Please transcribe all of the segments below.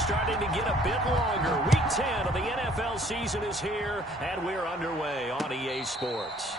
starting to get a bit longer. Week 10 of the NFL season is here, and we're underway on EA Sports.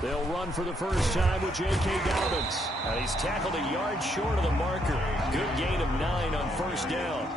They'll run for the first time with J.K. Dobbins. And he's tackled a yard short of the marker. Good gain of 9 on first down.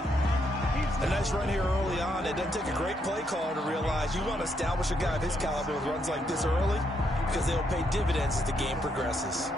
A nice run here early on. It doesn't take a great play caller to realize you want to establish a guy of his caliber with runs like this early because they'll pay dividends as the game progresses.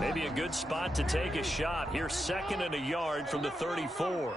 Maybe a good spot to take a shot. Here's 2nd and a yard from the 34.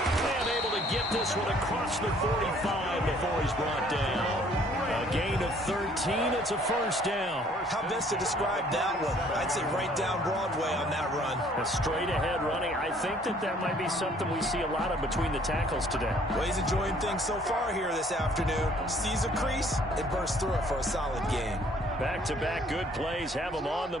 And able to get this one across the 45 before he's brought down. A gain of 13. It's a first down. How best to describe that one? I'd say right down Broadway on that run. A straight ahead running. I think that might be something we see a lot of between the tackles today. Well, he's enjoying things so far here this afternoon. Sees a crease and bursts through it for a solid gain. Back-to-back good plays have him on the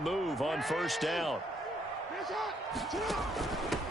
move on first down.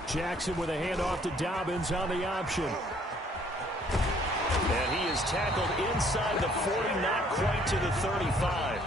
Jackson with a handoff to Dobbins on the option. And he is tackled inside the 40, not quite to the 35.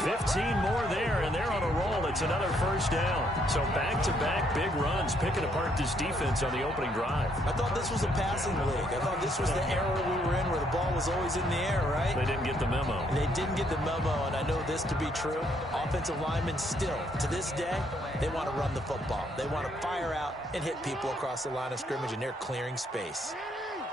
15 more there, and they're on a roll. It's another first down. So back-to-back big runs, picking apart this defense on the opening drive. I thought this was a passing league. I thought this was the era we were in where the ball was always in the air, right? They didn't get the memo. They didn't get the memo, and I know this to be true. Offensive linemen still, to this day, they want to run the football. They want to fire out and hit people across the line of scrimmage, and they're clearing space.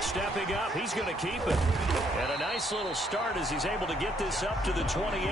Stepping up, he's going to keep it. And a nice little start as he's able to get this up to the 28.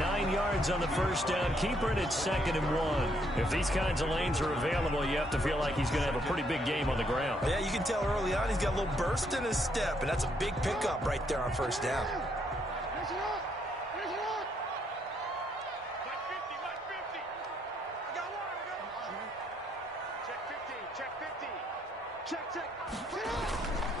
9 yards on the first down. Keeper, and it's 2nd and 1. If these kinds of lanes are available, you have to feel like he's going to have a pretty big game on the ground. Yeah, you can tell early on he's got a little burst in his step, and that's a big pickup right there on first down.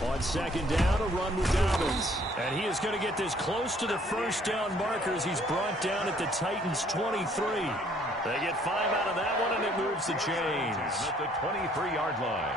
On 2nd down, a run with Dobbins. And he is going to get this close to the first down marker as he's brought down at the Titans' 23. They get 5 out of that one, and it moves the chains. At the 23-yard line.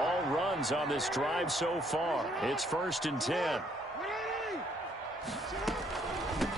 All runs on this drive so far. It's 1st and 10.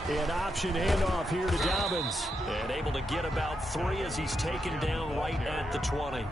An option handoff here to Dobbins. And able to get about 3 as he's taken down right at the 20.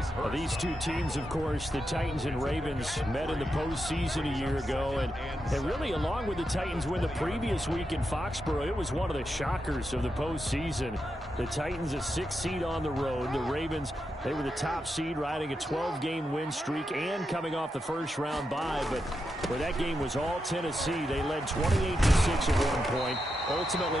These two teams, of course, the Titans and Ravens, met in the postseason a year ago. And really, along with the Titans win the previous week in Foxborough, it was one of the shockers of the postseason. The Titans a 6th seed on the road. The Ravens, they were the top seed, riding a 12-game win streak and coming off the first-round bye. But where that game was all Tennessee, they led 28-6 at one point, ultimately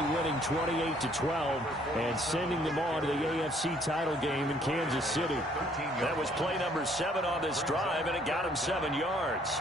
winning 28-12 and sending them on to the AFC title game in Kansas City. That was play number 7 on this drive, and it got him 7 yards.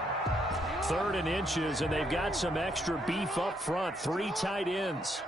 3rd and inches, and they've got some extra beef up front. 3 tight ends.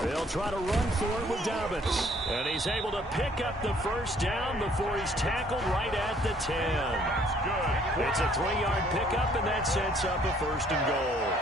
They'll try to run for it with Dobbins. And he's able to pick up the first down before he's tackled right at the 10. It's a 3-yard pickup, and that sets up a 1st and goal.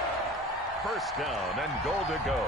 First down and goal to go.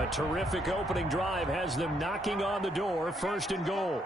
A terrific opening drive has them knocking on the door. 1st and goal.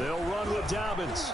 They'll run with Dobbins.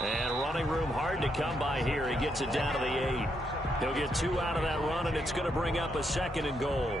And running room hard to come by here. He gets it down to the 8. He'll get 2 out of that run, and it's going to bring up a 2nd and goal.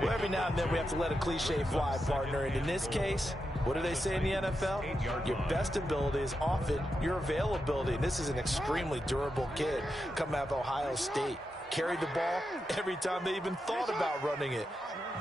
Well, every now and then we have to let a cliche fly, partner. And in this case, what do they say in the NFL? Your best ability is often your availability. And this is an extremely durable kid coming out of Ohio State. Carried the ball every time they even thought about running it.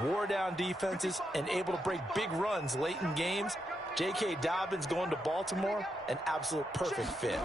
Wore down defenses and able to break big runs late in games. J.K. Dobbins going to Baltimore, an absolute perfect fit.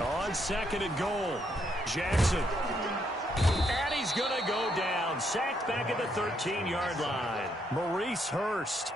On 2nd and goal, Jackson. And he's going to go down. Sacked back at the 13-yard line. Maurice Hurst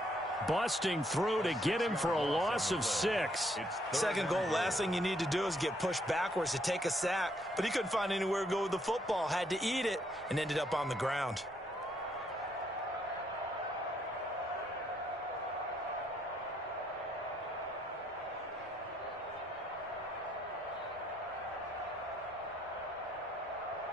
busting through to get him for a loss of 6. 2nd goal, last thing you need to do is get pushed backwards to take a sack. But he couldn't find anywhere to go with the football. Had to eat it and ended up on the ground.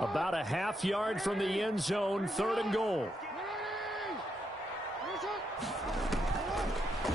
About a half yard from the end zone, 3rd and goal.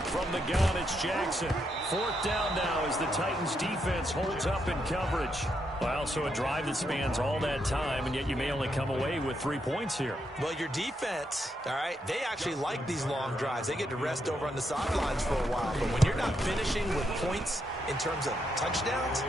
From the gun, it's Jackson. 4th down now as the Titans defense holds up in coverage. Well, so a drive that spans all that time, and yet you may only come away with 3 points here. Well, your defense, all right, they actually like these long drives. They get to rest over on the sidelines for a while. But when you're not finishing with points in terms of touchdowns,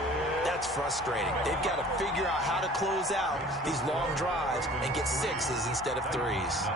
that's frustrating. They've got to figure out how to close out these long drives and get 6s instead of 3s.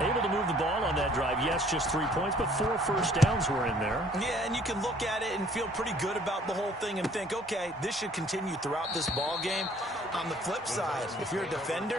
Able to move the ball on that drive. Yes, just 3 points, but 4 first downs were in there. Yeah, and you can look at it and feel pretty good about the whole thing and think, okay, this should continue throughout this ball game. On the flip side, if you're a defender,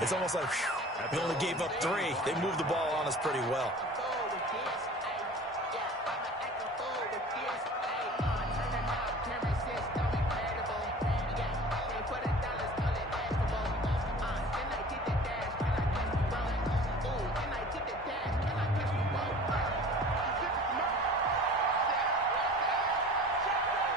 it's almost like, whew, we only gave up 3. They moved the ball on us pretty well.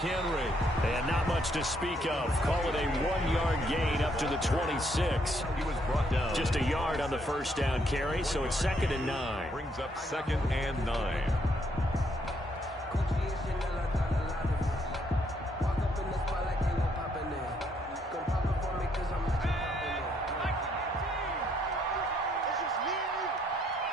Henry. And not much to speak of. Call it a 1-yard gain up to the 26. He was brought down. Just a yard on the first down carry, so it's 2nd and 9. Brings up 2nd and 9.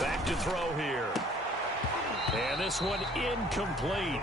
Back to throw here. And this one incomplete.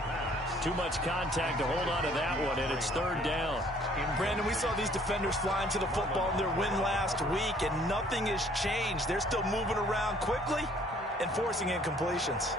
Too much contact to hold on to that one, and it's 3rd down. Brandon, we saw these defenders flying to the football in their win last week, and nothing has changed. They're still moving around quickly and forcing incompletions.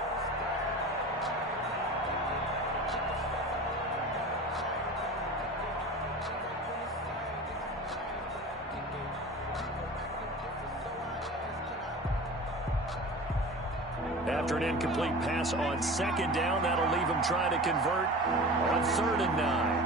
After an incomplete pass on 2nd down, that'll leave him trying to convert on 3rd and 9.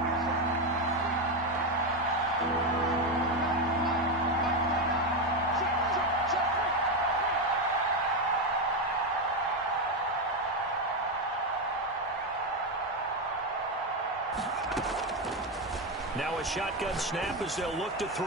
Now a shotgun snap as they'll look to throw.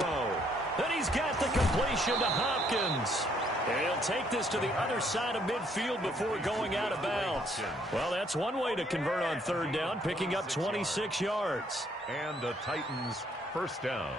And he's got the completion to Hopkins. And he'll take this to the other side of midfield before going out of bounds. Well, that's one way to convert on 3rd down, picking up 26 yards. And the Titans' first down.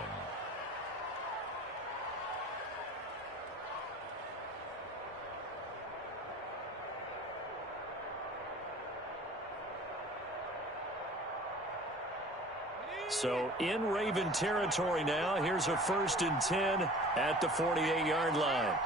So in Raven territory now. Here's a 1st and 10 at the 48-yard line.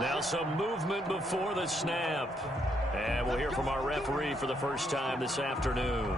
Now some movement before the snap. And we'll hear from our referee for the first time this afternoon.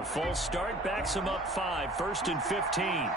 A false start backs him up 5, 1st and 15.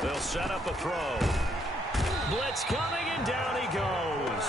They'll set up a throw. Blitz coming, and down he goes.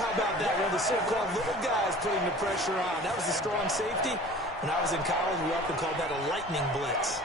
How about that? One of the so-called little guys putting the pressure on. That was the strong safety. When I was in college, we often called that a lightning blitz.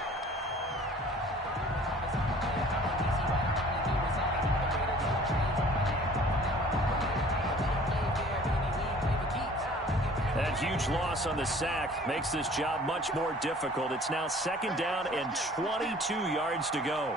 That huge loss on the sack makes this job much more difficult. It's now 2nd down and 22 yards to go.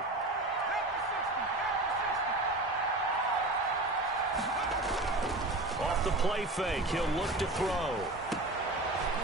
Off the play fake, he'll look to throw.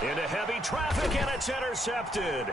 Into heavy traffic, and it's intercepted.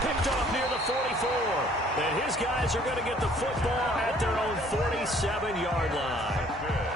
Picked off near the 44. And his guys are going to get the football at their own 47-yard line.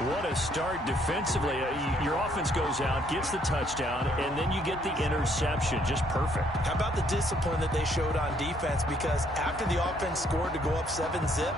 What a start defensively. Your offense goes out, gets the touchdown, and then you get the interception. Just perfect. How about the discipline that they showed on defense? Because after the offense scored to go up 7-zip,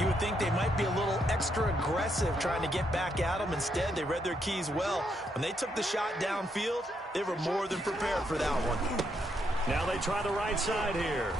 you would think they might be a little extra aggressive trying to get back at them. Instead, they read their keys well. When they took the shot downfield, they were more than prepared for that one. Now they try the right side here.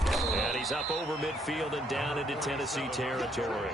And he's up over midfield and down into Tennessee territory.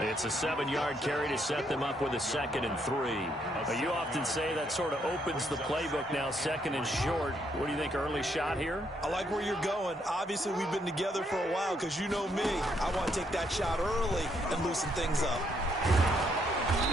It's a 7-yard carry to set them up with a 2nd and 3. You often say that sort of opens the playbook now, 2nd and short. What do you think, early shot here? I like where you're going. Obviously, we've been together for a while because you know me. I want to take that shot early and loosen things up.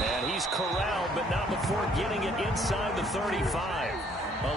And he's corralled, but not before getting it inside the 35.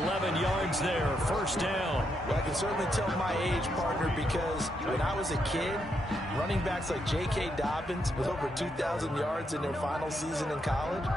11 yards there, 1st down. Well, I can certainly tell my age, partner, because when I was a kid, running backs like J.K. Dobbins with over 2,000 yards in their final season in college,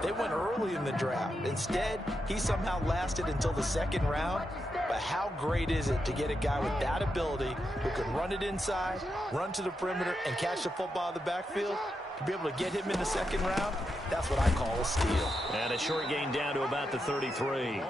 they went early in the draft. Instead, he somehow lasted until the 2nd round. But how great is it to get a guy with that ability who can run it inside, run to the perimeter, and catch the football in the backfield? To be able to get him in the 2nd round, that's what I call a steal. And a short gain down to about the 33.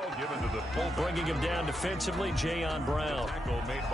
Bringing him down defensively, Jayon Brown.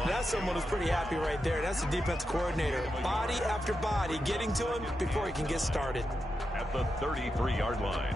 That's someone who's pretty happy right there. That's the defense coordinator. Body after body, getting to him before he can get started. At the 33-yard line.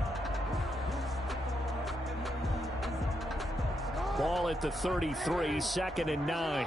Ball at the 33, 2nd and 9.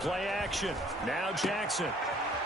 Play action. Now Jackson.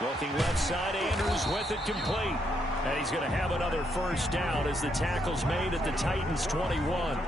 Looking left side, Andrews with it complete. And he's going to have another 1st down as the tackle's made at the Titans 21.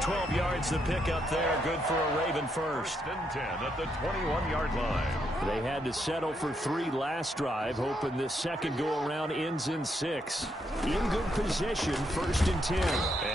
12 yards to pick up there. Good for a Raven first. 1st and 10 at the 21-yard line. They had to settle for 3 last drive, hoping this 2nd go-around ends in 6. In good position, 1st and 10.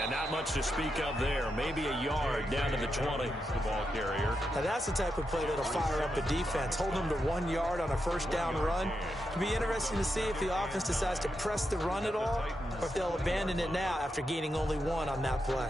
And not much to speak of there. Maybe a yard down to the 20. The ball carrier. Now that's the type of play that'll fire up a defense. Hold them to 1 yard on a 1st down run. It'll be interesting to see if the offense decides to press the run at all, or if they'll abandon it now after gaining only 1 on that play.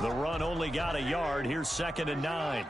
The run only got a yard. Here's 2nd and 9.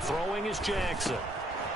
Throwing is Jackson.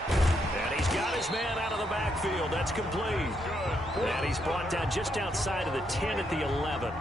And he's got his man out of the backfield. That's complete. And he's brought down just outside of the 10 at the 11.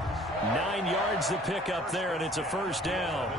9 yards to pick up there, and it's a 1st down.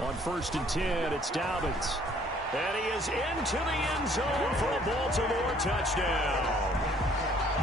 On 1st and 10, it's Dobbins. And he is into the end zone for a Baltimore touchdown.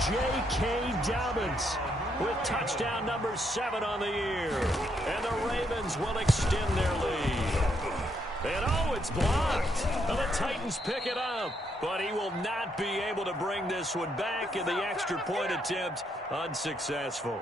J.K. Dobbins with touchdown number 7 on the year. And the Ravens will extend their lead. And oh, it's blocked. And the Titans pick it up. But he will not be able to bring this one back, in the extra point attempt unsuccessful.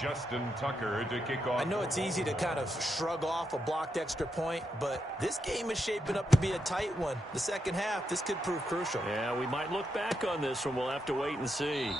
Justin Tucker to kick off. I know it's easy to kind of shrug off a blocked extra point, but this game is shaping up to be a tight one. The 2nd half, this could prove crucial. Yeah, we might look back on this one. We'll have to wait and see.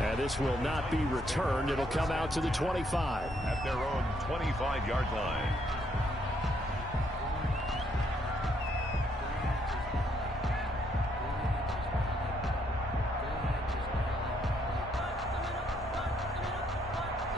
And this will not be returned. It'll come out to the 25. At their own 25-yard line.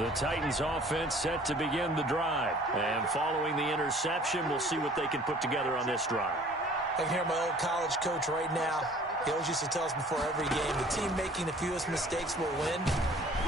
The Titans offense set to begin the drive. And following the interception, we'll see what they can put together on this drive. I can hear my old college coach right now. He always used to tell us before every game, the team making the fewest mistakes will win.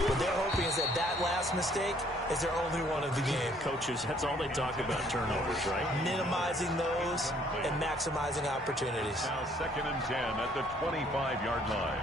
What they're hoping is that last mistake is their only one of the game. Coaches, that's all they talk about, turnovers, right? Minimizing those and maximizing opportunities. Now 2nd and 10 at the 25-yard line.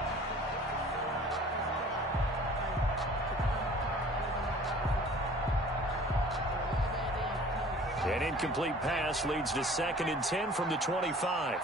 An incomplete pass leads to 2nd and 10 from the 25.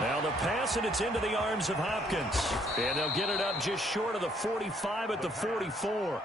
Now the pass, and it's into the arms of Hopkins. And they'll get it up just short of the 45 at the 44.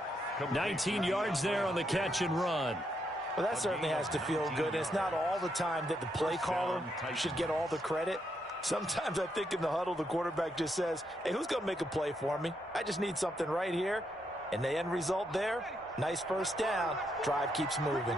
19 yards there on the catch and run. Well, that certainly has to feel good. And it's not all the time that the play caller should get all the credit. Sometimes I think in the huddle, the quarterback just says, hey, who's going to make a play for me? I just need something right here. And the end result there, nice first down. Drive keeps moving.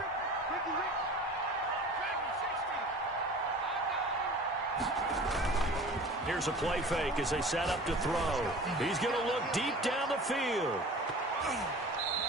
Here's a play fake as they set up to throw. He's going to look deep down the field.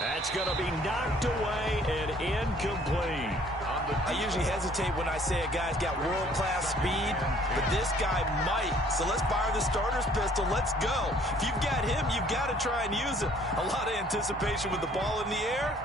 That's going to be knocked away and incomplete. I usually hesitate when I say a guy's got world-class speed, but this guy might. So let's fire the starter's pistol. Let's go. If you've got him, you've got to try and use him. A lot of anticipation with the ball in the air,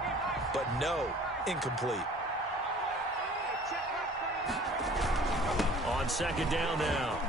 but no, incomplete. On 2nd down now,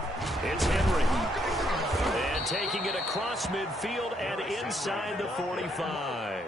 it's Henry. And taking it across midfield and inside the 45.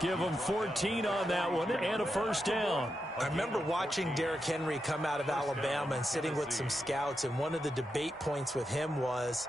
Give them 14 on that one and a first down. I remember watching Derrick Henry come out of Alabama and sitting with some scouts, and one of the debate points with him was,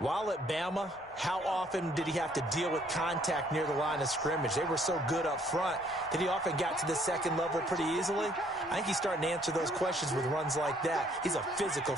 while at Bama, how often did he have to deal with contact near the line of scrimmage? They were so good up front that he often got to the second level pretty easily. I think he's starting to answer those questions with runs like that. He's a physical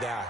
guy.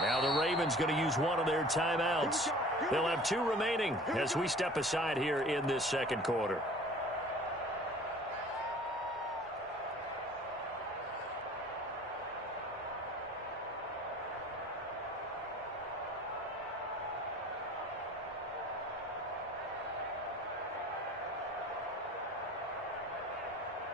Now the Ravens going to use one of their timeouts. They'll have 2 remaining as we step aside here in this second quarter.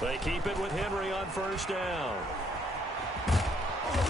They keep it with Henry on first down.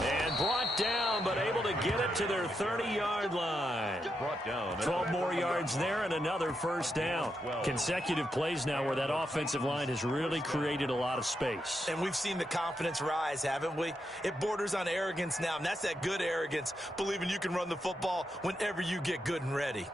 And brought down, but able to get it to their 30-yard line. Brought down. 12 more yards there and another first down. Consecutive plays now where that offensive line has really created a lot of space. And we've seen the confidence rise, haven't we? It borders on arrogance now, and that's that good arrogance, believing you can run the football whenever you get good and ready.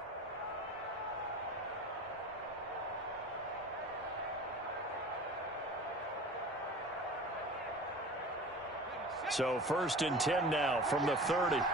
So 1st and 10 now from the 30. A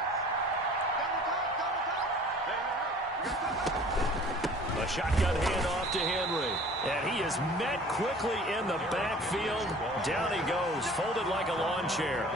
shotgun handoff to Henry. And he is met quickly in the backfield. Down he goes, folded like a lawn chair.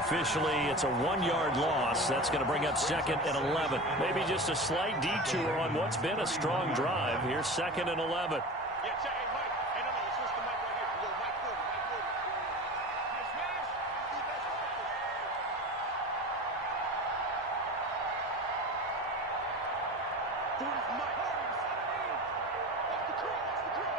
Officially, it's a 1-yard loss. That's going to bring up 2nd and 11. Maybe just a slight detour on what's been a strong drive. Here's 2nd and 11.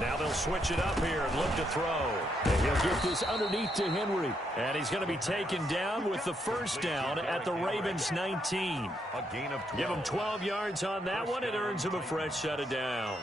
Now they'll switch it up here and look to throw. And he'll get this underneath to Henry. And he's going to be taken down with the first down at the Ravens 19. A gain of 12. Give him 12 yards on that one. It earns him a fresh set of downs.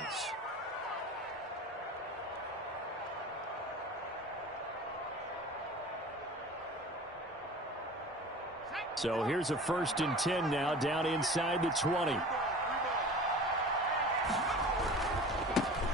So here's a 1st and 10 now, down inside the 20.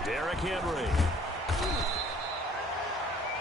Derrick Henry.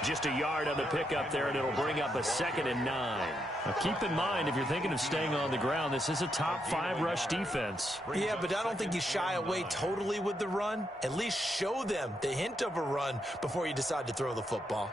Just a yard on the pickup there, and it'll bring up a 2nd and 9. Now keep in mind, if you're thinking of staying on the ground, this is a top 5 rush defense. Yeah, but I don't think you shy away totally with the run. At least show them the hint of a run before you decide to throw the football.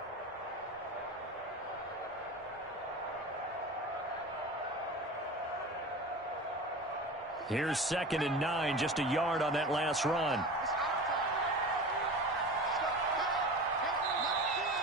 Here's 2nd and 9, just a yard on that last run.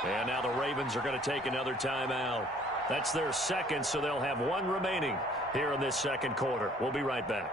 And now the Ravens are going to take another timeout. That's their 2nd, so they'll have 1 remaining here in this 2nd quarter. We'll be right back.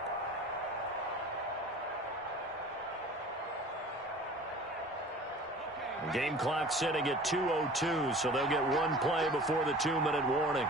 Game clock sitting at 2:02, so they'll get 1 play before the 2-minute warning.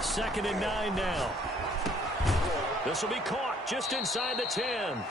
Second and 9 now. This will be caught just inside the 10.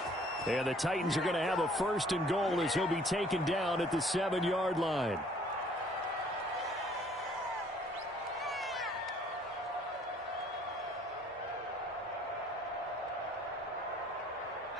And the Titans are going to have a 1st and goal as he'll be taken down at the 7-yard line.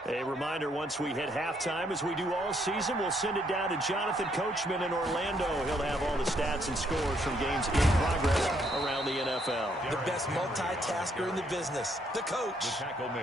A reminder, once we hit halftime, as we do all season, we'll send it down to Jonathan Coachman in Orlando. He'll have all the stats and scores from games in progress around the NFL. The best multitasker in the business, the coach.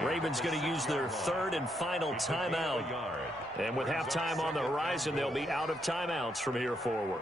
Ravens going to use their 3rd and final timeout. And with halftime on the horizon, they'll be out of timeouts from here forward.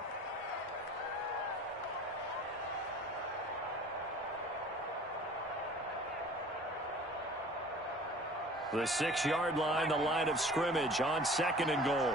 The 6-yard line, the line of scrimmage on 2nd and goal.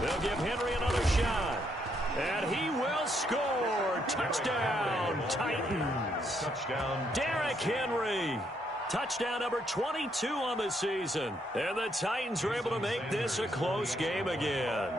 They'll give Henry another shot. And he will score. Touchdown, Titans. Touchdown. Derrick Henry. Touchdown number 22 on the season. And the Titans are able to make this a close game again.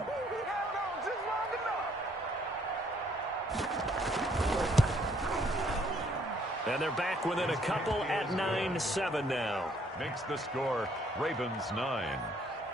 And they're back within a couple at 9-7 now. Makes the score Ravens 9,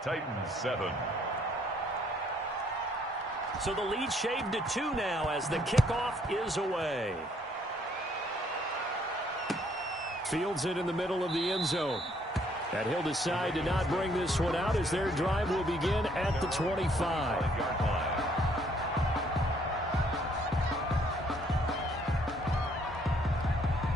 Titans 7. So the lead shaved to 2 now as the kickoff is away. Fields it in the middle of the end zone. And he'll decide to not bring this one out as their drive will begin at the 25.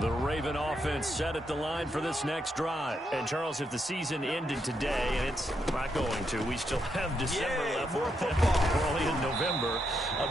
The Raven offense set at the line for this next drive. And, Charles, if the season ended today, and it's not going to, we still have December left. More football. We're only in November.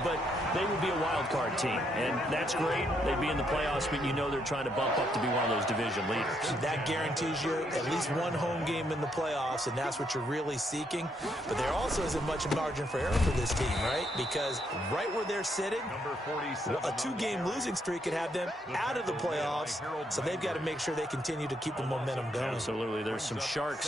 But they would be a wild card team, and that's great. They'd be in the playoffs, but you know they're trying to bump up to be one of those division leaders. That guarantees you at least one home game in the playoffs, and that's what you're really seeking. But there also isn't much margin for error for this team, right? Because right where they're sitting, a 2-game losing streak could have them out of the playoffs. So they've got to make sure they continue to keep the momentum going. Absolutely. There's some sharks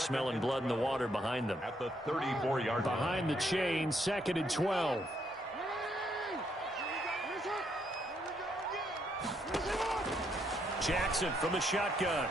smelling blood in the water behind them. At the 34-yard line. Behind the chain, 2nd and 12. Jackson from the shotgun.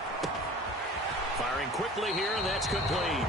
Firing quickly here, and that's complete.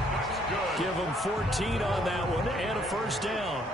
Give them 14 on that one and a 1st down.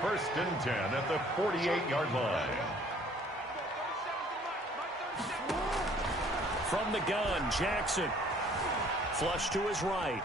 1st and 10 at the 48-yard line. From the gun, Jackson. Flush to his right.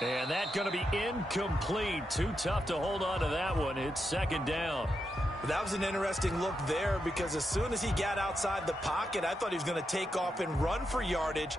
And that's going to be incomplete. Too tough to hold on to that one. It's 2nd down. That was an interesting look there because as soon as he got outside the pocket, I thought he was going to take off and run for yardage.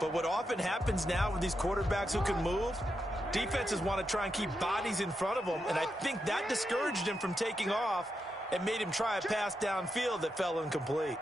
But what often happens now with these quarterbacks who can move, defenses want to try and keep bodies in front of them. And I think that discouraged him from taking off and made him try a pass downfield that fell incomplete.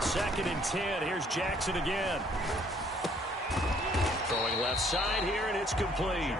Second and 10. Here's Jackson again. Throwing left side here, and it's complete.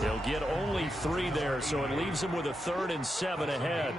He'll get only 3 there, so it leaves him with a 3rd and 7 ahead.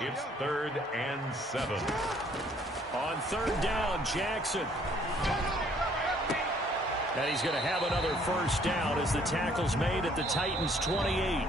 It's 3rd and 7. On 3rd down, Jackson. And he's going to have another first down as the tackle's made at the Titans' 28.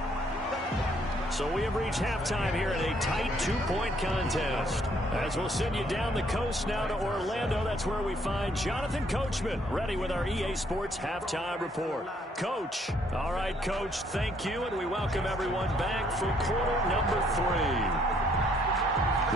So we have reached halftime here in a tight 2-point contest. As we'll send you down the coast now to Orlando, that's where we find Jonathan Coachman, ready with our EA Sports Halftime Report. Coach. All right, Coach, thank you, and we welcome everyone back for quarter number 3.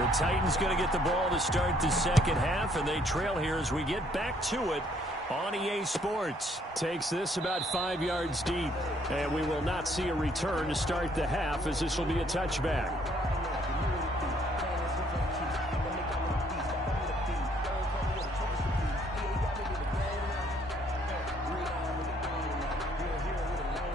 The Titans going to get the ball to start the second half, and they trail here as we get back to it on EA Sports. Takes this about 5 yards deep, and we will not see a return to start the half as this will be a touchback.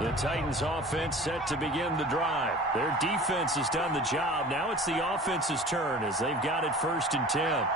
The Titans offense set to begin the drive. Their defense has done the job. Now it's the offense's turn as they've got it 1st and 10.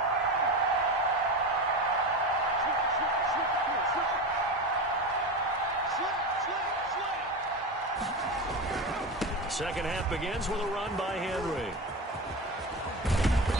Second half begins with a run by Henry.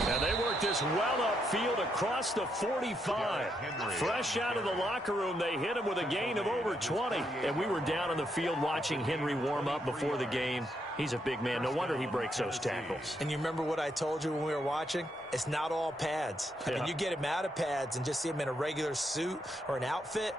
And they work this well upfield across the 45. Fresh out of the locker room, they hit him with a gain of over 20. And we were down on the field watching Henry warm up before the game. He's a big man. No wonder he breaks those tackles. And you remember what I told you when we were watching? It's not all pads. I mean, you get him out of pads and just see him in a regular suit or an outfit.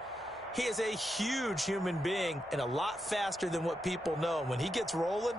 He is a huge human being and a lot faster than what people know. When he gets rolling,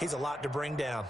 he's a lot to bring down.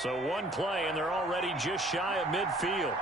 So one play, and they're already just shy of midfield.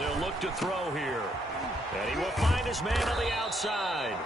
They'll look to throw here. And he will find his man on the outside.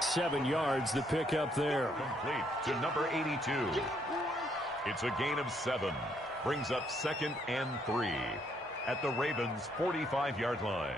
7 yards, the pickup there. Complete to number 82. It's a gain of 7. Brings up 2nd and 3 at the Ravens' 45-yard line.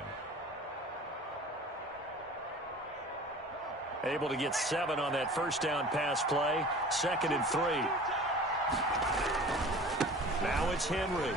Able to get 7 on that first down pass play. 2nd and 3. Now it's Henry.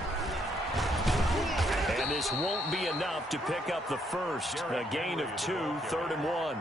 And this won't be enough to pick up the first. A gain of 2, 3rd and 1.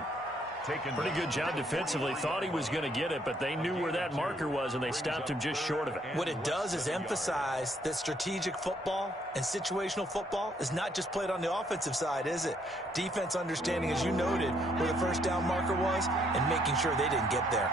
Pretty good job defensively. Thought he was going to get it, but they knew where that marker was, and they stopped him just short of it. What it does is emphasize that strategic football and situational football is not just played on the offensive side, is it? Defense understanding, as you noted, where the first down marker was and making sure they didn't get there.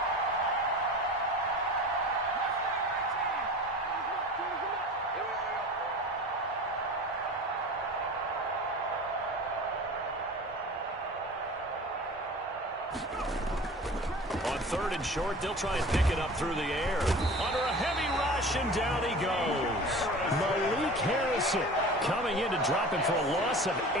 On 3rd and short, they'll try and pick it up through the air. Under a heavy rush, and down he goes. Malik Harrison coming in to drop him for a loss of 8.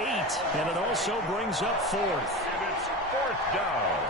And it also brings up 4th. And it's 4th down.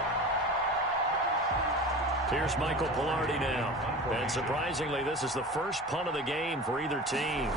Here's Michael Palardy now. And surprisingly, this is the first punt of the game for either team.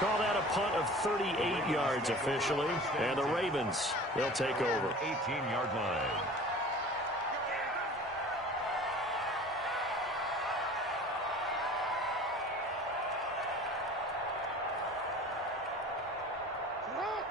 Call that a punt of 38 yards officially. And the Ravens, they'll take over. 18-yard line.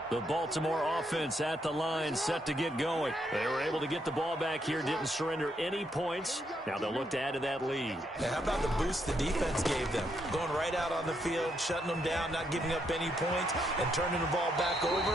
The Baltimore offense at the line, set to get going. They were able to get the ball back here, didn't surrender any points. Now they'll look to add to that lead. Now, how about the boost the defense gave them? Going right out on the field, shutting them down, not giving up any points, and turning the ball back over.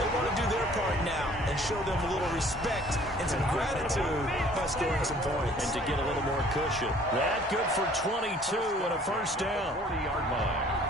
They want to do their part now and show them a little respect and some gratitude by scoring some points. And to get a little more cushion. That good for 22 and a first down. 40-yard line.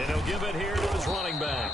And he'll give it here to his running back.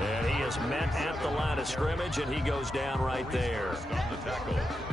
And he is met at the line of scrimmage, and he goes down right there.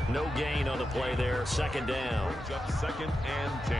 No gain on the play there. Second down. Brings up 2nd and 10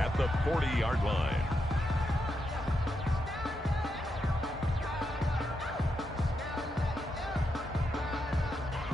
at the 40-yard line.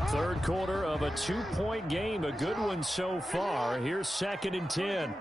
Third quarter of a 2-point game. A good one so far. Here's 2nd and 10.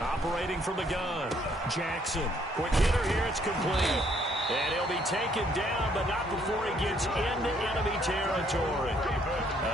Operating from the gun. Jackson. Quick hitter here. It's complete. And he'll be taken down, but not before he gets into enemy territory.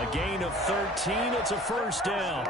A gain of 13. It's a first down.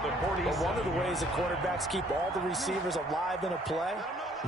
But one of the ways the quarterbacks keep all the receivers alive in a play,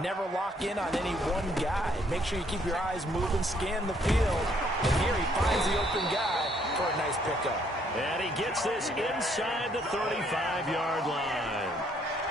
never lock in on any one guy. Make sure you keep your eyes moving, scan the field. And here he finds the open guy for a nice pickup. And he gets this inside the 35-yard line.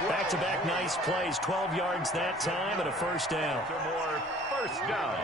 Back-to-back nice plays. 12 yards that time and a first down. More first down.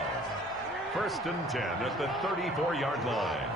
1st and 10 at the 34-yard line.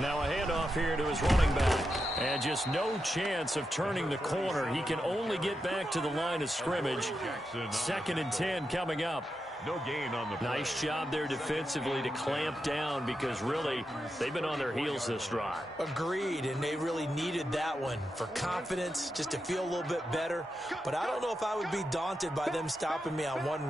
Now a handoff here to his running back. And just no chance of turning the corner. He can only get back to the line of scrimmage. 2nd and 10 coming up. No gain on the play. Nice job there defensively to clamp down because really they've been on their heels this drive. Agreed, and they really needed that one for confidence, just to feel a little bit better. But I don't know if I would be daunted by them stopping me on one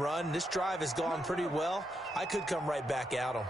run. This drive has gone pretty well. I could come right back at them.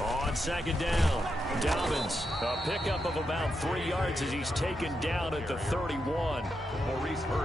On 2nd down, Dobbins, a pickup of about 3 yards as he's taken down at the 31.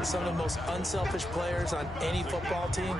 Some of the most unselfish players on any football team,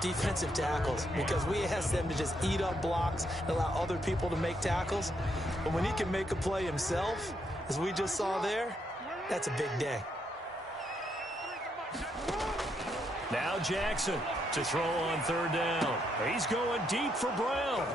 defensive tackles, because we ask them to just eat up blocks and allow other people to make tackles. But when he can make a play himself, as we just saw there, that's a big day. Now Jackson to throw on 3rd down. He's going deep for Brown.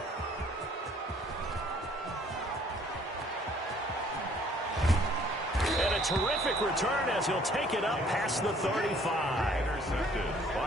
And a terrific return as he'll take it up past the 35.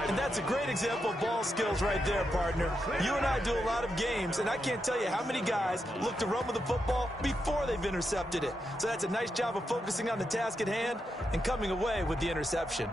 And that's a great example of ball skills right there, partner. You and I do a lot of games, and I can't tell you how many guys look to run with the football before they've intercepted it. So that's a nice job of focusing on the task at hand and coming away with the interception.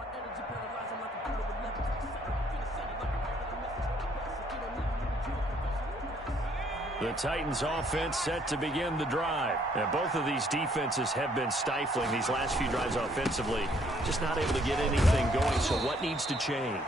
The Titans offense set to begin the drive. And both of these defenses have been stifling these last few drives offensively. Just not able to get anything going, so what needs to change?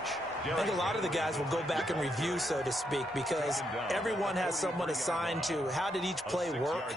I think a lot of the guys will go back and review, so to speak, because everyone has someone assigned to how did each play work.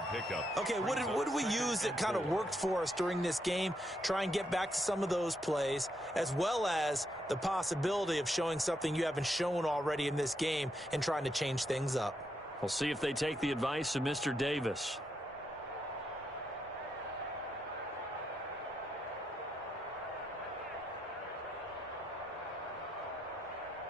Okay, what did we use that kind of worked for us during this game? Try and get back to some of those plays, as well as the possibility of showing something you haven't shown already in this game and trying to change things up. We'll see if they take the advice of Mr. Davis.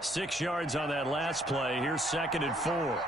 Six yards on that last play. Here's 2nd and 4.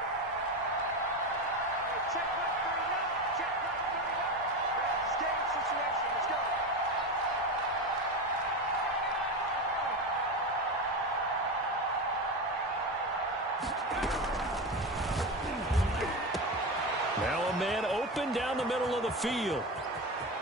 Now a man open down the middle of the field.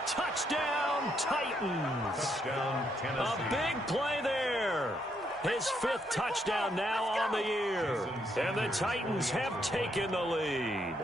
Touchdown, Titans. Touchdown, Tennessee. A big play there. His 5th touchdown now on the year. And the Titans have taken the lead.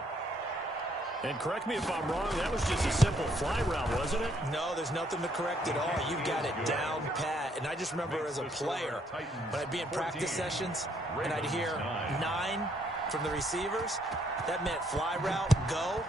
And correct me if I'm wrong, that was just a simple fly route, wasn't it? No, there's nothing to correct at all. You've got it down pat. And I just remember as a player, when I'd be in practice sessions and I'd hear 9 from the receivers, that meant fly route, go,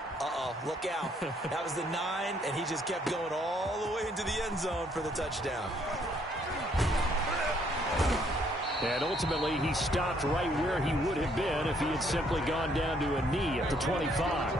look out. That was the 9, and he just kept going all the way into the end zone for the touchdown. And ultimately, he stopped right where he would have been if he had simply gone down to a knee at the 25.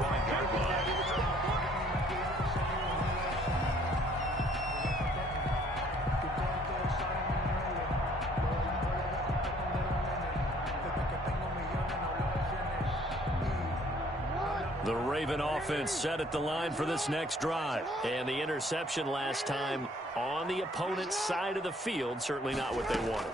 The Raven offense set at the line for this next drive. And the interception last time on the opponent's side of the field, certainly not what they wanted.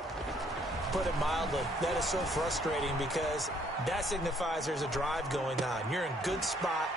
Put it mildly, that is so frustrating because that signifies there's a drive going on. You're in good spot,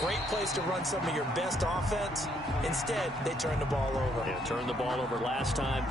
great place to run some of your best offense. Instead, they turn the ball over. Yeah, turned the ball over last time.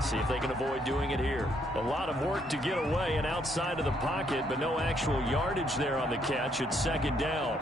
See if they can avoid doing it here. A lot of work to get away and outside of the pocket, but no actual yardage there on the catch. It's second down.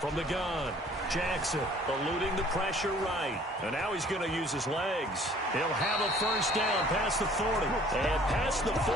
From the gun, Jackson eluding the pressure right. And now he's going to use his legs. He'll have a first down past the 40. And past the 40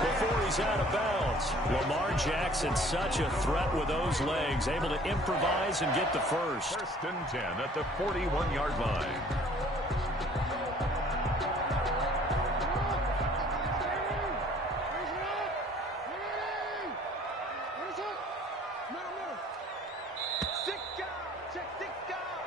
before he's out of bounds. Lamar Jackson, such a threat with those legs, able to improvise and get the first. First and 10 at the 41-yard line.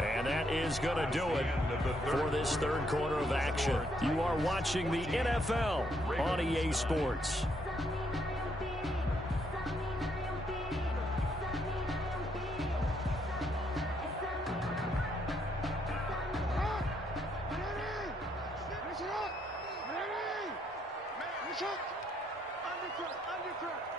And that is going to do it for this third quarter of action. You are watching the NFL on EA Sports.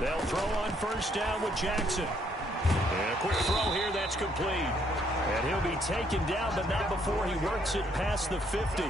They'll throw on first down with Jackson. And a quick throw here, that's complete. And he'll be taken down, but not before he works it past the 50.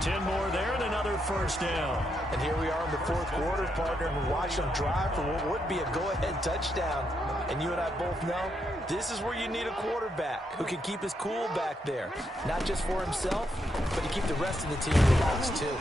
10 more there and another first down. And here we are in the fourth quarter, partner, and we watch them drive for what would be a go-ahead touchdown. And you and I both know this is where you need a quarterback who can keep his cool back there. Not just for himself, but to keep the rest of the team relaxed, too.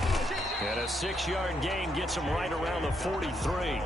And a 6-yard gain gets him right around the 43.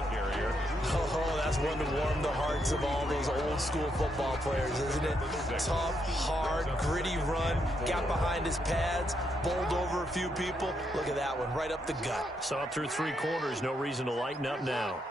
Oh, that's one to warm the hearts of all those old-school football players, isn't it? Tough, hard, gritty run, got behind his pads, bowled over a few people. Look at that one, right up the gut. Saw it through 3 quarters, no reason to lighten up now.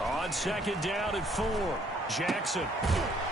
On second down and 4, Jackson.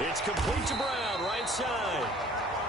It's complete to Brown, right side.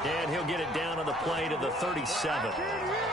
And he'll get it down on the play to the 37.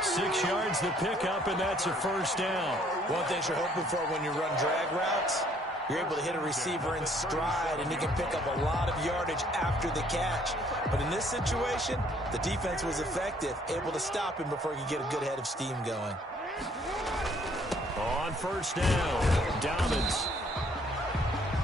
6 yards the pickup, and that's a first down. One thing you're hoping for when you run drag routes, you're able to hit a receiver in stride, and he can pick up a lot of yardage after the catch. But in this situation, the defense was effective, able to stop him before he could get a good head of steam going. On first down, Dobbins.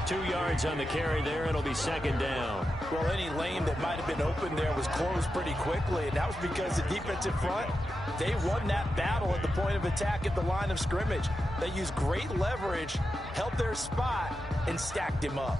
2 yards on the carry there. It'll be second down. Well, any lane that might have been open there was closed pretty quickly, and that was because the defensive front, they won that battle at the point of attack at the line of scrimmage. They used great leverage, held their spot, and stacked him up.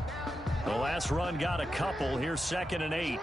The last run got a couple. Here's second and 8.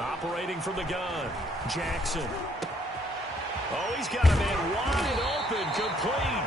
Operating from the gun, Jackson. Oh, he's got a man wide open, complete.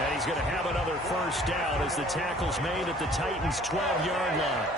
And he's going to have another first down as the tackle's made at the Titans' 12-yard line.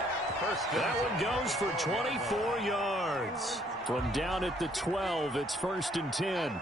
That one goes for 24 yards. From down at the 12, it's first and 10.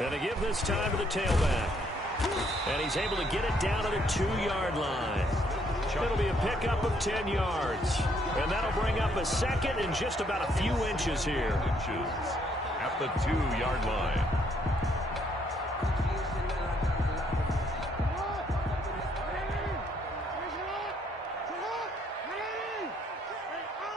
And to give this time to the tailback. And he's able to get it down to the 2-yard line. It'll be a pickup of 10 yards. And that'll bring up a second and just about a few inches here. At the 2-yard line.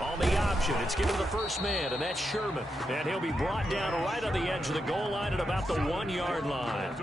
On the option, it's given to the first man, and that's Sherman. And he'll be brought down right on the edge of the goal line at about the 1-yard line.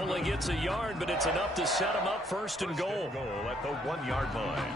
Only gets a yard, but it's enough to set him up first and goal. At the 1-yard line.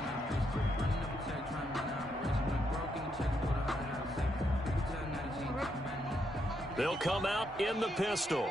They'll come out in the pistol.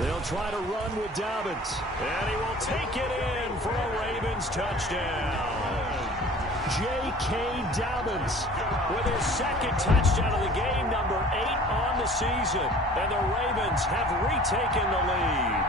They'll try to run with Dobbins. And he will take it in for a Ravens touchdown. J.K. Dobbins with his second touchdown of the game, number 8 on the season. And the Ravens have retaken the lead.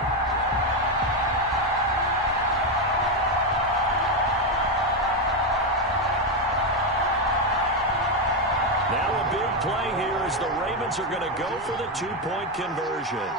Now a big play here as the Ravens are going to go for the 2-point conversion.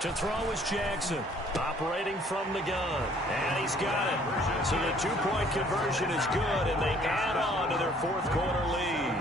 To throw is Jackson, operating from the gun, and he's got it. So the 2-point conversion is good, and they add on to their fourth-quarter lead.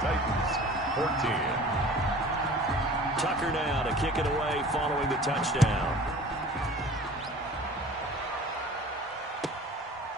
Titans, 14. Tucker now to kick it away following the touchdown.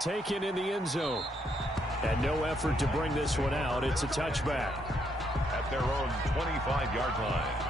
Taken in the end zone. And no effort to bring this one out. It's a touchback. At their own 25-yard line.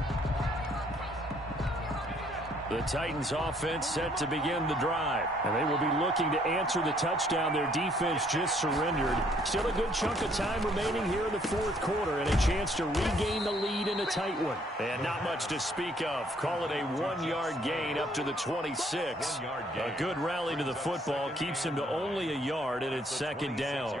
The Titans offense set to begin the drive. And they will be looking to answer the touchdown their defense just surrendered. Still a good chunk of time remaining here in the fourth quarter and a chance to regain the lead in a tight one. And not much to speak of. Call it a 1-yard gain up to the 26. A good rally to the football keeps him to only a yard, and it's second down.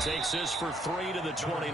Takes this for 3 to the 29.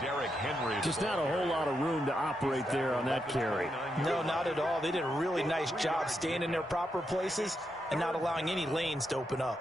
Derrick Henry. Just not a whole lot of room to operate there on that carry. No, not at all. They did a really nice job staying in their proper places and not allowing any lanes to open up.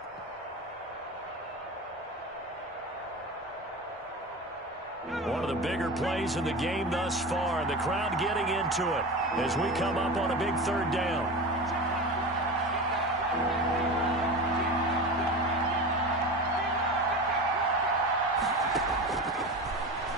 One of the bigger plays in the game thus far. The crowd getting into it as we come up on a big third down.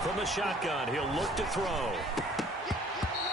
From the shotgun, he'll look to throw.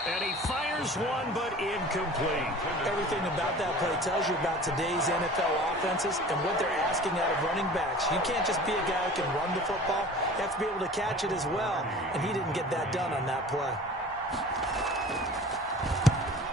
And he fires one, but incomplete. Everything about that play tells you about today's NFL offenses and what they're asking out of running backs. You can't just be a guy who can run the football. You have to be able to catch it as well, and he didn't get that done on that play.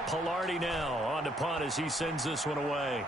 Palardy now on to punt as he sends this one away.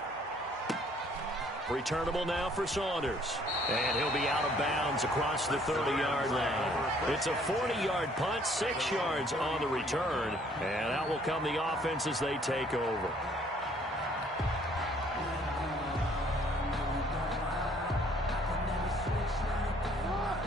Returnable now for Saunders. And he'll be out of bounds across the 30-yard line. It's a 40-yard punt, 6 yards on the return. And out will come the offense as they take over.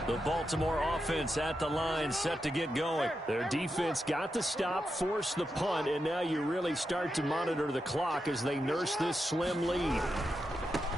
The Baltimore offense at the line, set to get going. Their defense got to stop, force the punt, and now you really start to monitor the clock as they nurse this slim lead.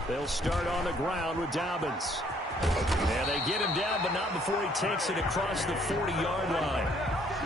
They'll start on the ground with Dobbins. And they get him down, but not before he takes it across the 40-yard line.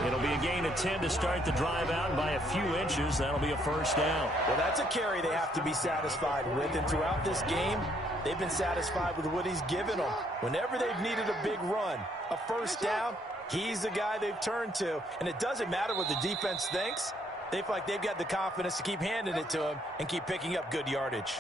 It'll be a gain of 10 to start the drive out by a few inches. That'll be a first down. Well, that's a carry they have to be satisfied with. And throughout this game, they've been satisfied with what he's given them. Whenever they've needed a big run, a first down, he's the guy they've turned to. And it doesn't matter what the defense thinks. They feel like they've got the confidence to keep handing it to him and keep picking up good yardage.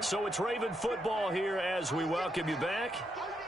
So it's Raven football here as we welcome you back.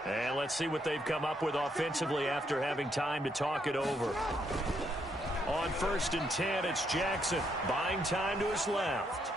And let's see what they've come up with offensively after having time to talk it over. On 1st and 10, it's Jackson, buying time to his left.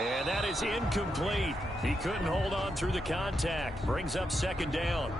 And that is incomplete. He couldn't hold on through the contact. Brings up second down.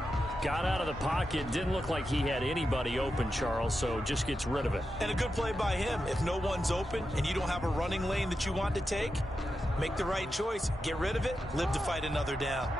Got out of the pocket. Didn't look like he had anybody open, Charles, so just gets rid of it. And a good play by him. If no one's open and you don't have a running lane that you want to take, make the right choice. Get rid of it. Live to fight another down.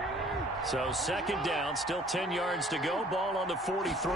So second down, still 10 yards to go. Ball on the 43.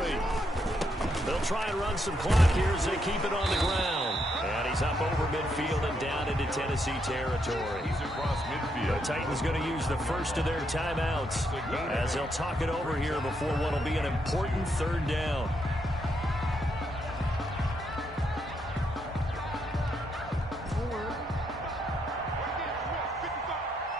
They'll try and run some clock here as they keep it on the ground. And he's up over midfield and down into Tennessee territory. He's across midfield. The Titans going to use the first of their timeouts as they'll talk it over here before what will be an important third down.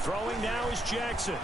Throwing now is Jackson.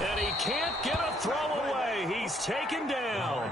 And he can't get a throw away. He's taken down.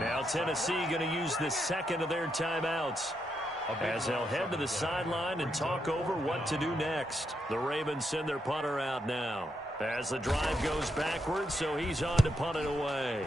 Now Tennessee going to use the second of their timeouts as they'll head to the sideline and talk over what to do next. The Ravens send their punter out now as the drive goes backwards, so he's on to punt it away.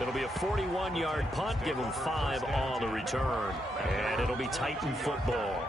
It'll be a 41-yard punt, give them 5 on the return. And it'll be Titan football.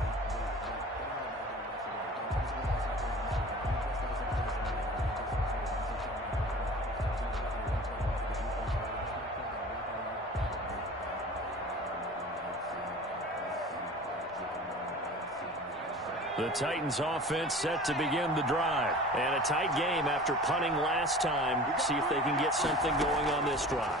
The Titans offense set to begin the drive. And a tight game after punting last time. See if they can get something going on this drive.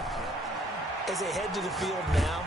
As they head to the field now,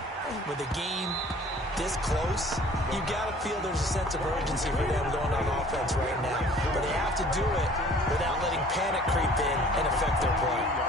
with the game this close, you got to feel there's a sense of urgency for them going on offense right now. But they have to do it without letting panic creep in and affect their play.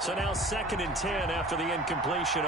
So now 2nd and 10 after the incompletion.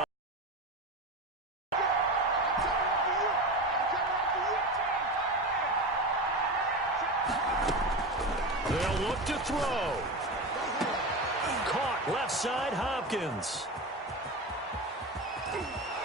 They'll look to throw. Caught left side, Hopkins.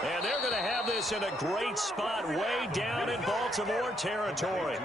And they're going to have this in a great spot way down in Baltimore territory.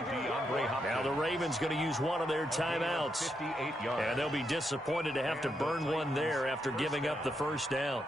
Now the Ravens going to use one of their timeouts. And they'll be disappointed to have to burn one there after giving up the first down.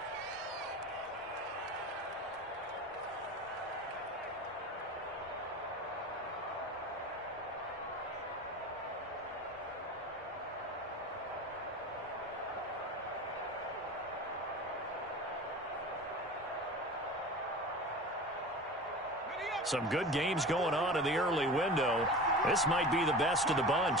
Some good games going on in the early window. This might be the best of the bunch.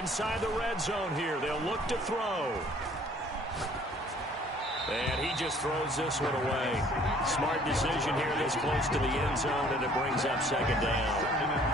Inside the red zone here, they'll look to throw. And he just throws this one away. Smart decision here this close to the end zone, and it brings up second down.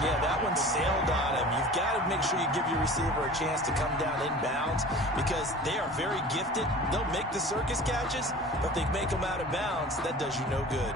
Yeah, that one sailed on him. You've got to make sure you give your receiver a chance to come down inbounds because they are very gifted. They'll make the circus catches, but if they make them out of bounds, that does you no good.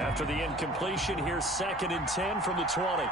After the incompletion, here's 2nd and 10 from the 20.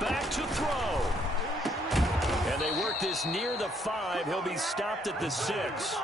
Back to throw. And they work this near the 5. He'll be stopped at the 6.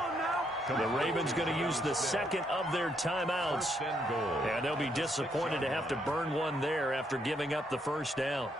The Ravens going to use the second of their timeouts. And they'll be disappointed to have to burn one there after giving up the first down.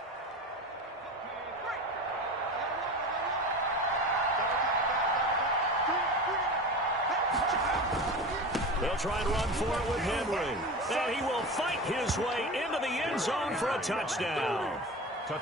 They'll try and run for it with Henry. And he will fight his way into the end zone for a touchdown.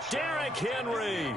Derrick Henry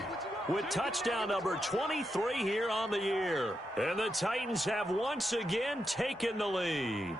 with touchdown number 23 here on the year. And the Titans have once again taken the lead.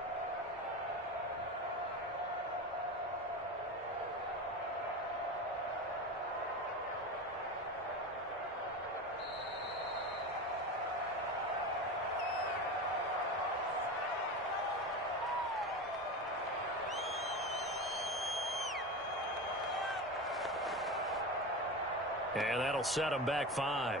And that'll set them back 5.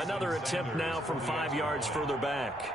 Another attempt now from 5 yards further back.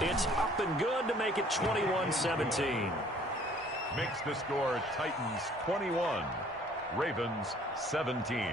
It's up and good to make it 21-17. Makes the score Titans 21, Ravens 17.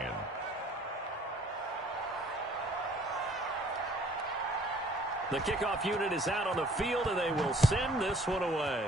The kickoff unit is out on the field, and they will send this one away.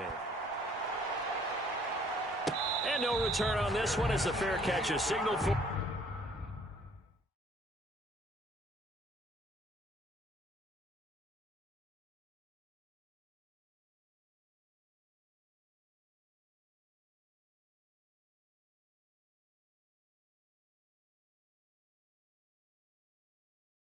And no return on this one as the fair catch is signaled for.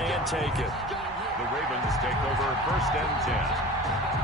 And take it. The Ravens take over 1st and 10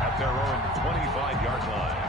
at their own 25-yard line.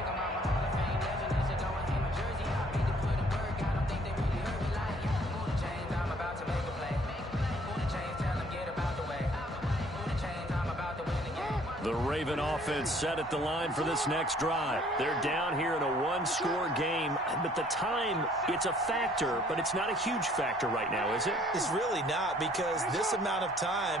The Raven offense set at the line for this next drive. They're down here in a one-score game, but the time, it's a factor, but it's not a huge factor right now, is it? It's really not, because this amount of time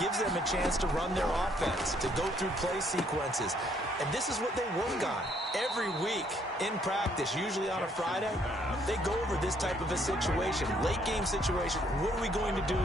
gives them a chance to run their offense, to go through play sequences. And this is what they work on every week in practice, usually on a Friday. They go over this type of a situation, late game situation. What are we going to do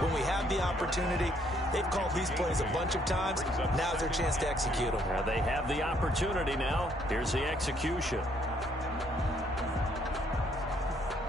when we have the opportunity? They've called these plays a bunch of times. Now's their chance to execute them. They have the opportunity now. Here's the execution.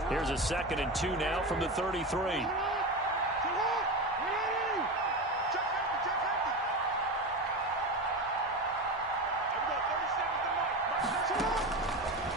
Here's a 2nd and 2 now from the 33.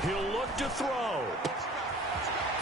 He'll look to throw.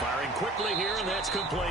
Firing quickly here, and that's complete.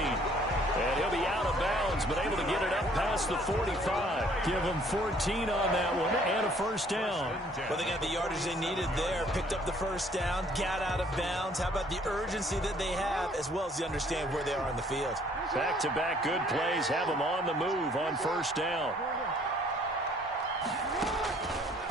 And he'll be out of bounds, but able to get it up past the 45. Give them 14 on that one and a first down. Well, they got the yardage they needed there, picked up the first down, got out of bounds. How about the urgency that they have, as well as they understand where they are on the field? Back-to-back good plays have them on the move on first down.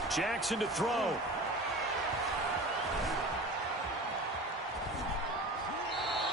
Jackson to throw.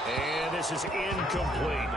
And this is incomplete.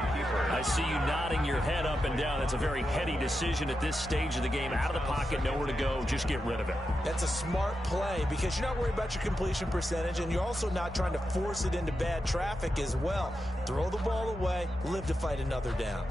I see you nodding your head up and down. That's a very heady decision at this stage of the game. Out of the pocket, nowhere to go. Just get rid of it. That's a smart play because you're not worried about your completion percentage, and you're also not trying to force it into bad traffic as well. Throw the ball away, live to fight another down.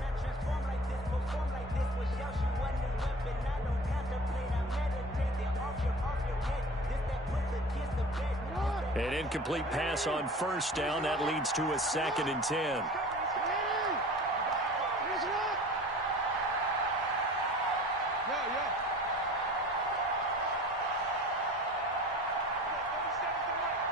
An incomplete pass on first down. That leads to a 2nd and 10.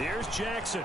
Here's Jackson.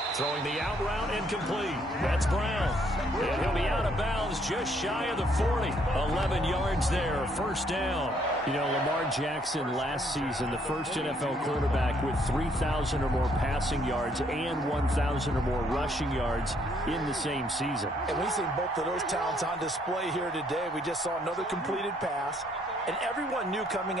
Throwing the out route incomplete. That's Brown. And he'll be out of bounds just shy of the 40. 11 yards there, first down. You know, Lamar Jackson last season, the first NFL quarterback with 3,000 or more passing yards and 1,000 or more rushing yards in the same season. And we've seen both of those talents on display here today. We just saw another completed pass. And everyone knew coming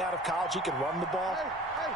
out of college he could run the ball.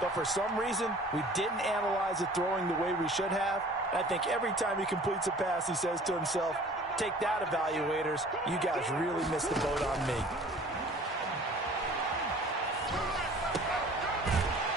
But for some reason, we didn't analyze it throwing the way we should have. I think every time he completes a pass, he says to himself, take that, evaluators. You guys really missed the boat on me.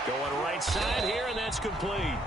Going right side here, and that's complete.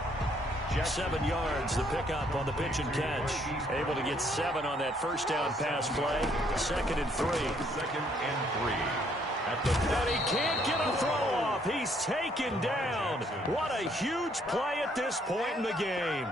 7 yards, the pickup on the pitch and catch. Able to get 7 on that first down pass play. 2nd and 3. 2nd and 3. And he can't get a throw off. He's taken down. What a huge play at this point in the game.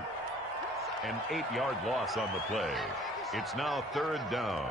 An 8-yard loss on the play. It's now 3rd down.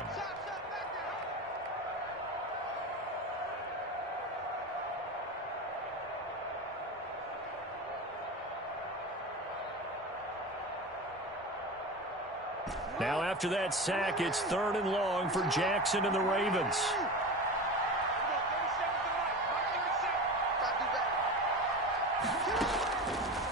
Now after that sack, it's 3rd and long for Jackson and the Ravens.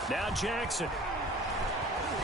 Now Jackson.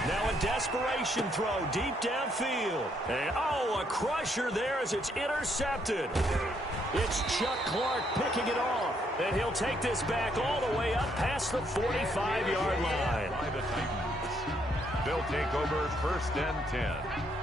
Now a desperation throw deep downfield. And a crusher there as it's intercepted. It's Chuck Clark picking it off. And he'll take this back all the way up past the 45-yard line. By the Titans. They'll take over 1st and 10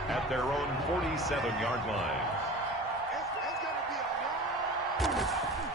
at their own 47-yard line.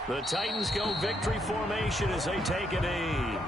The Titans go victory formation as they take a knee.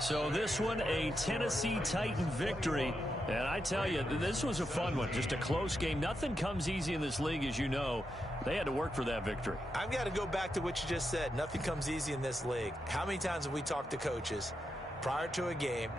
So this one, a Tennessee Titan victory. And I tell you, this was a fun one. Just a close game. Nothing comes easy in this league, as you know. They had to work for that victory. I've got to go back to what you just said. Nothing comes easy in this league. How many times have we talked to coaches prior to a game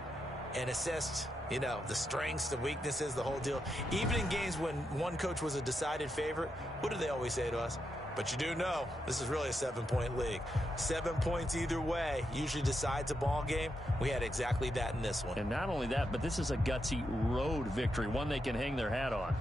and assessed, you know, the strengths, the weaknesses, the whole deal? Even in games when one coach was a decided favorite, what do they always say to us? But you do know this is really a 7-point league. 7 points either way usually decides a ball game. We had exactly that in this one. And not only that, but this is a gutsy road victory, one they can hang their hat on.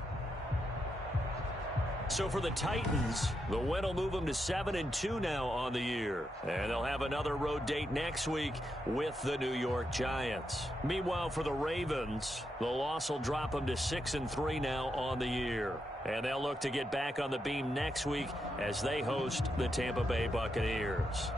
So for the Titans, the win will move them to 7-2 now on the year. And they'll have another road date next week with the New York Giants. Meanwhile, for the Ravens, the loss will drop them to 6-3 now on the year. And they'll look to get back on the beam next week as they host the Tampa Bay Buccaneers.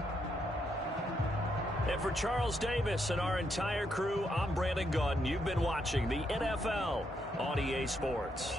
And for Charles Davis and our entire crew, I'm Brandon Gaudin. You've been watching the NFL on EA Sports.